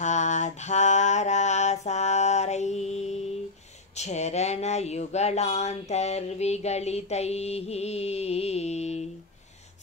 చరణయుగళాంతర్విగళితైః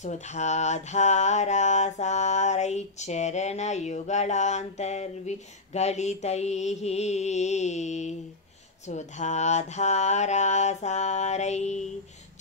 సుధాధారాసారై చరణయుగళాంతర్విగళితైః सुधाधारासारै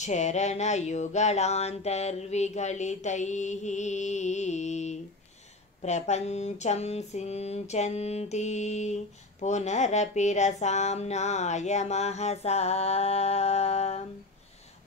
चरणयुगलान्तर्विगलितैः प्रपञ्चं सिञ्चन्ति पुनरपि रसाम्नायमहसा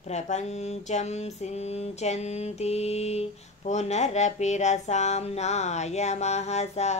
प्रपञ्चं सिञ्चन्ति पुनरपि रसाम्नायमहसा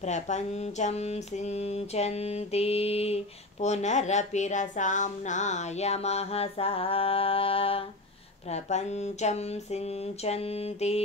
प्रपञ्चं सिञ्चन्ति पुनरपि रसाम्नायमहसा प्रपञ्चं सिञ्चन्ति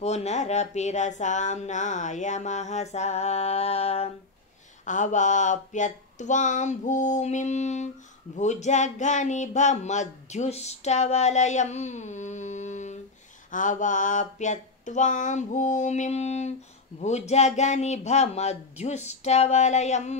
पुनरपि रसाम्नायमहसा अवाप्य त्वां भूमिं भुजगनिभमध्युष्टवलयम् अवाप्य त्वां भूमिं भुजगनिभमध्युष्टवलयम्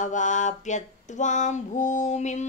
अवाप्य त्वां भूमिं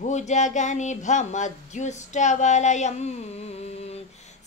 भुजगनिभमध्युष्टवलयं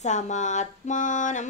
समात्मानं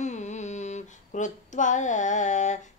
कृत्वा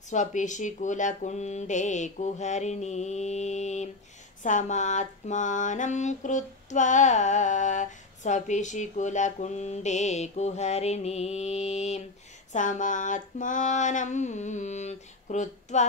स्वपिशिकुलकुण्डे कुहरिणी समात्मानं कृत्वा स्वपिशिकुलकुण्डे कुहरिणी समात्मानं कृत्वा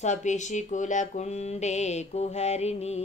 स्वपिशिकुलकुण्डे कुहरिणी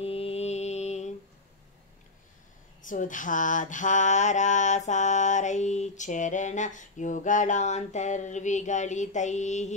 सुधाधारासारैश्चरणयुगलान्तर्विगलितैः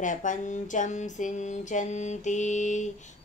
प्रपञ्चं सिञ्चन्ति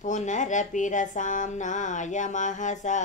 पुनरपि रसाम्नायमहसा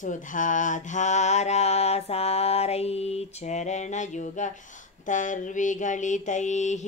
सुधाधारासारैश्चरणयुगलान्तर्विगलितैः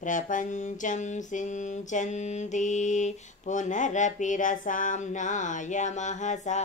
प्रपञ्चं सिञ्चन्ति पुनरपि रसाम्नायमहसा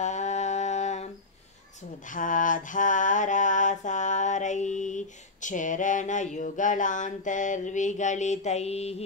सुधाधारासारैश्चरणयुगलान्तर्विगलितैः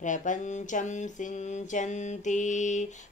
प्रपञ्चं सिञ्चन्ति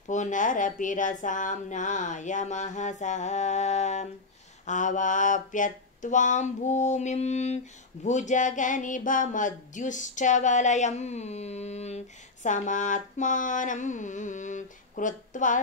पुनरपि रसाम्नायमहसा अवाप्य त्वां भूमिं भुजगनिभमध्युष्टवलयं समात्मानं कृत्वा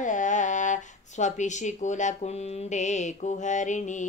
स्वपिशिकुलकुण्डे कुहरिणी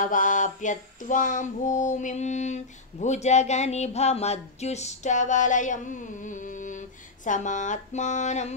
अवाप्य त्वां भूमिं भुजगनिभमध्युष्टवलयं समात्मानं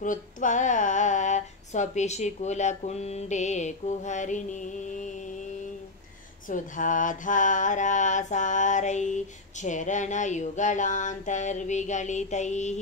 कृत्वा स्वपिशिकुलकुण्डे कुहरिणी सुधाधारासारैश्चरणयुगलान्तर्विगलितैः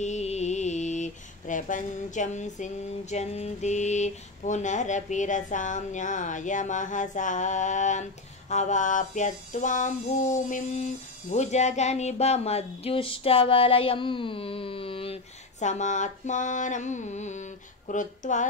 प्रपञ्चं सिञ्चन्ति पुनरपि रसाम्नायमहसा अवाप्य त्वां भूमिं भुजगनिभमध्युष्टवलयं समात्मानं कृत्वा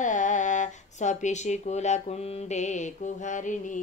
स्वपिशिकुलकुण्डे कुहरिणी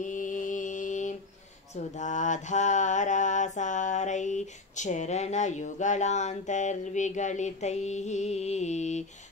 सुधाधारासारैश्चरणयुगलान्तर्विगलितैः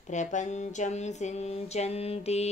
प्रपञ्चं सिञ्चन्ति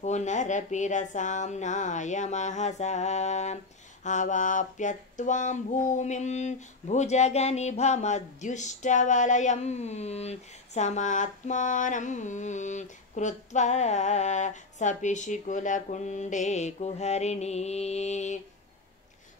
पुनरपि रसाम्नायमहसा अवाप्य त्वां भूमिं भुजगनिभमध्युष्टवलयं समात्मानं कृत्वा स्वपिशिकुलकुण्डे कुहरिणी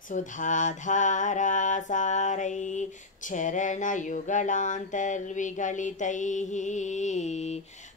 सुधाधारासारैश्चरणयुगलान्तर्विगलितैः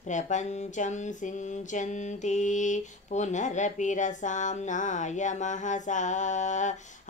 प्रपञ्चं सिञ्चन्ति पुनरपि रसाम्नायमहसा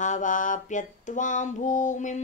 अवाप्य त्वां भूमिं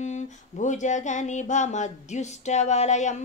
भुजगनिभमध्युष्टवलयं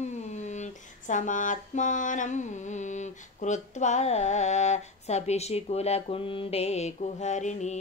समात्मानं कृत्वा स्वपिशिकुलकुण्डे कुहरिणी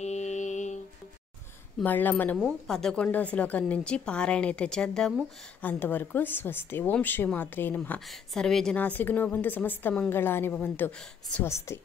మళ్ళా మనము 11వ శ్లోకం నుంచి పారాయణ అయితే చేద్దాము. అంతవరకు స్వస్తి. ఓం శ్రీ మాత్రే నమః. సర్వే జనా సుఖినో భవంతు. సమస్త మంగళాని భవంతు. స్వస్తి.